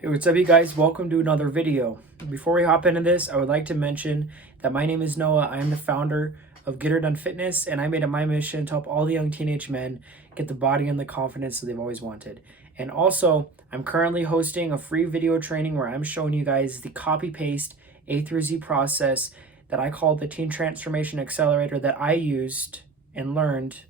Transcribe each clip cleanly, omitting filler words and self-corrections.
Hey, what's up, you guys? Welcome to another video. Before we hop into this, I would like to mention that my name is Noah. I am the founder of Get Her Done Fitness, and I made it my mission to help all the young teenage men get the body and the confidence that they've always wanted. And also, I'm currently hosting a free video training where I'm showing you guys the copy-paste A through Z process that I call the Teen Transformation Accelerator that I used and learned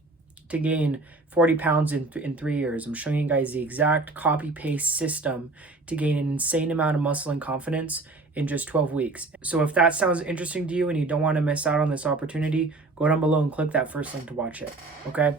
to gain 40 pounds in 3 years. I'm showing you guys the exact copy paste system to gain an insane amount of muscle and confidence in just 12 weeks. So if that sounds interesting to you and you don't want to miss out on this opportunity, go down below and click that first link to watch it, okay?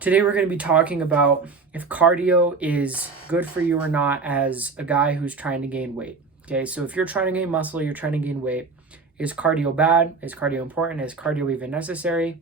Today we're going to be talking about if cardio is good for you or not as a guy who's trying to gain weight, okay? So if you're trying to gain muscle, you're trying to gain weight, is cardio bad? Is cardio important? Is cardio even necessary?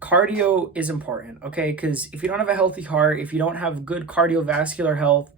Cardio is important, okay? Because if you don't have a healthy heart, if you don't have good cardiovascular health,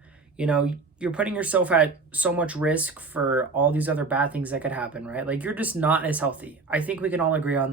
you're putting yourself at so much risk for all these other bad things that could happen, right? Like, you're just not as healthy. I think we can all agree on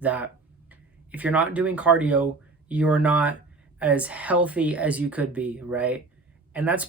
that if you're not doing cardio, you're not as healthy as you could be, right? And that's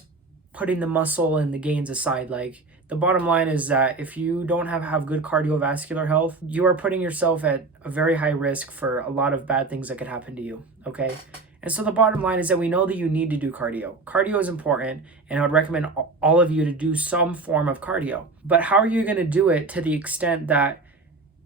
putting the muscle and the gains aside. Like, the bottom line is that if you don't have good cardiovascular health, you are putting yourself at a very high risk for a lot of bad things that could happen to you, okay? And so the bottom line is that we know that you need to do cardio. Cardio is important, and I would recommend all of you to do some form of cardio. But how are you going to do it to the extent that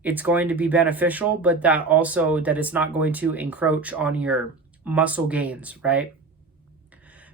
it's going to be beneficial, but that also that it's not going to encroach on your muscle gains, right?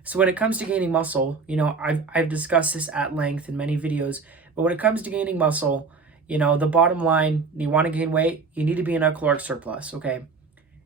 So when it comes to gaining muscle, I've discussed this at length in many videos, but when it comes to gaining muscle, the bottom line, you want to gain weight, you need to be in a caloric surplus, okay?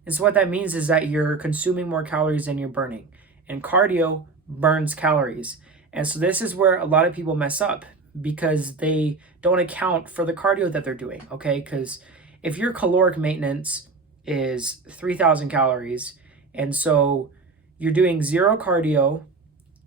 And so what that means is that you're consuming more calories than you're burning. And cardio burns calories. And so this is where a lot of people mess up because they don't account for the cardio that they're doing, okay? Because if your caloric maintenance is 3,000 calories, and so you're doing zero cardio,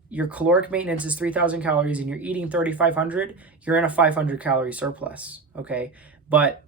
your caloric maintenance is 3,000 calories, and you're eating 3,500, you're in a 500 calorie surplus, okay? But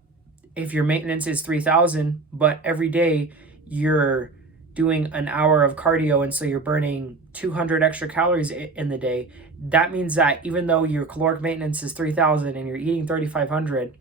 if your maintenance is 3,000, but every day you're doing an hour of cardio, and so you're burning 200 extra calories in the day, that means that even though your caloric maintenance is 3,000 and you're eating 3,500,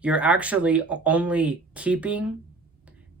you're actually only keeping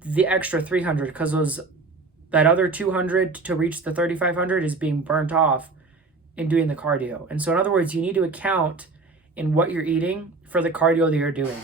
the extra 300 because that other 200 to reach the 3,500 is being burnt off in doing the cardio. And so in other words, you need to account in what you're eating for the cardio that you're doing.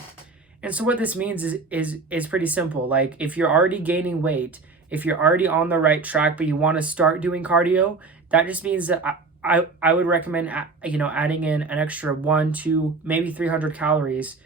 And so what this means is pretty simple. Like, if you're already gaining weight, if you're already on the right track, but you want to start doing cardio, that just means that I would recommend adding in an extra 1, 2, maybe 300 calories,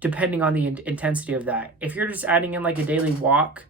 depending on the intensity of that. If you're just adding in like a daily walk,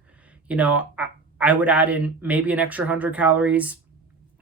I would add in maybe an extra 100 calories.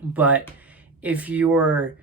But if you're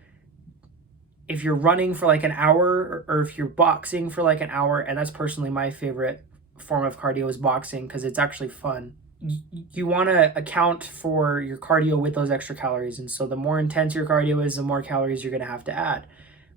running for like an hour, or if you're boxing for like an hour, and that's personally my favorite form of cardio is boxing because it's actually fun, you want to account for your cardio with those extra calories. And so the more intense your cardio is, the more calories you're going to have to add.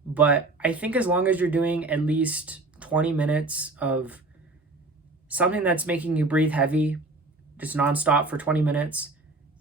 But I think as long as you're doing at least 20 minutes of something that's making you breathe heavy, just nonstop for 20 minutes,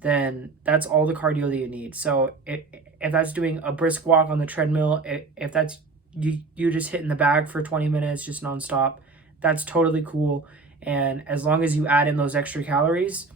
then that's all the cardio that you need. So if that's doing a brisk walk on the treadmill, if that's you just hitting the bag for 20 minutes just nonstop, that's totally cool. And as long as you add in those extra calories,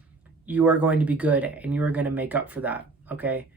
you are going to be good and you are going to make up for that, okay?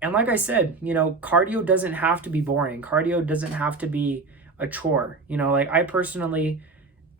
And like I said, cardio doesn't have to be boring. Cardio doesn't have to be a chore. Like, I personally,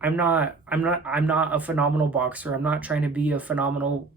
I'm not a phenomenal boxer. I'm not trying to be a phenomenal,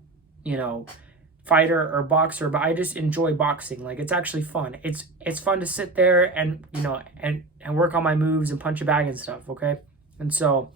fighter or boxer, but I just enjoy boxing. Like, it's actually fun. It's fun to sit there and work on my moves and punch a bag and stuff, okay? And so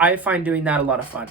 I find doing that a lot of fun.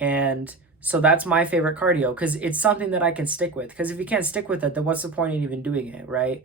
And so that's my favorite cardio because it's something that I can stick with. Because if you can't stick with it, then what's the point in even doing it, right?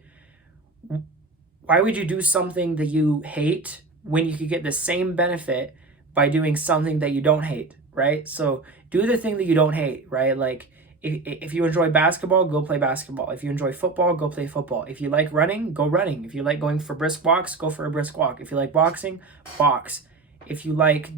Why would you do something that you hate when you could get the same benefit by doing something that you don't hate, right? So do the thing that you don't hate, right? Like, if you enjoy basketball, go play basketball. If you enjoy football, go play football. If you like running, go running. If you like going for brisk walks, go for a brisk walk. If you like boxing, box. If you like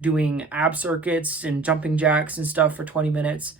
doing ab circuits and jumping jacks and stuff for 20 minutes,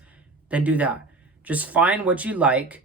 then do that. Just find what you like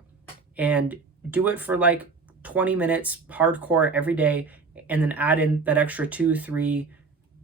and do it for like 20 minutes hardcore every day, and then add in that extra 2-3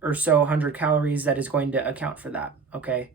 or so 100 calories that is going to account for that. Okay.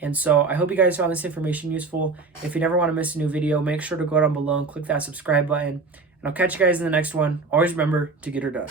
And so I hope you guys found this information useful. If you never want to miss a new video, make sure to go down below and click that subscribe button. And I'll catch you guys in the next one. Always remember to get her done.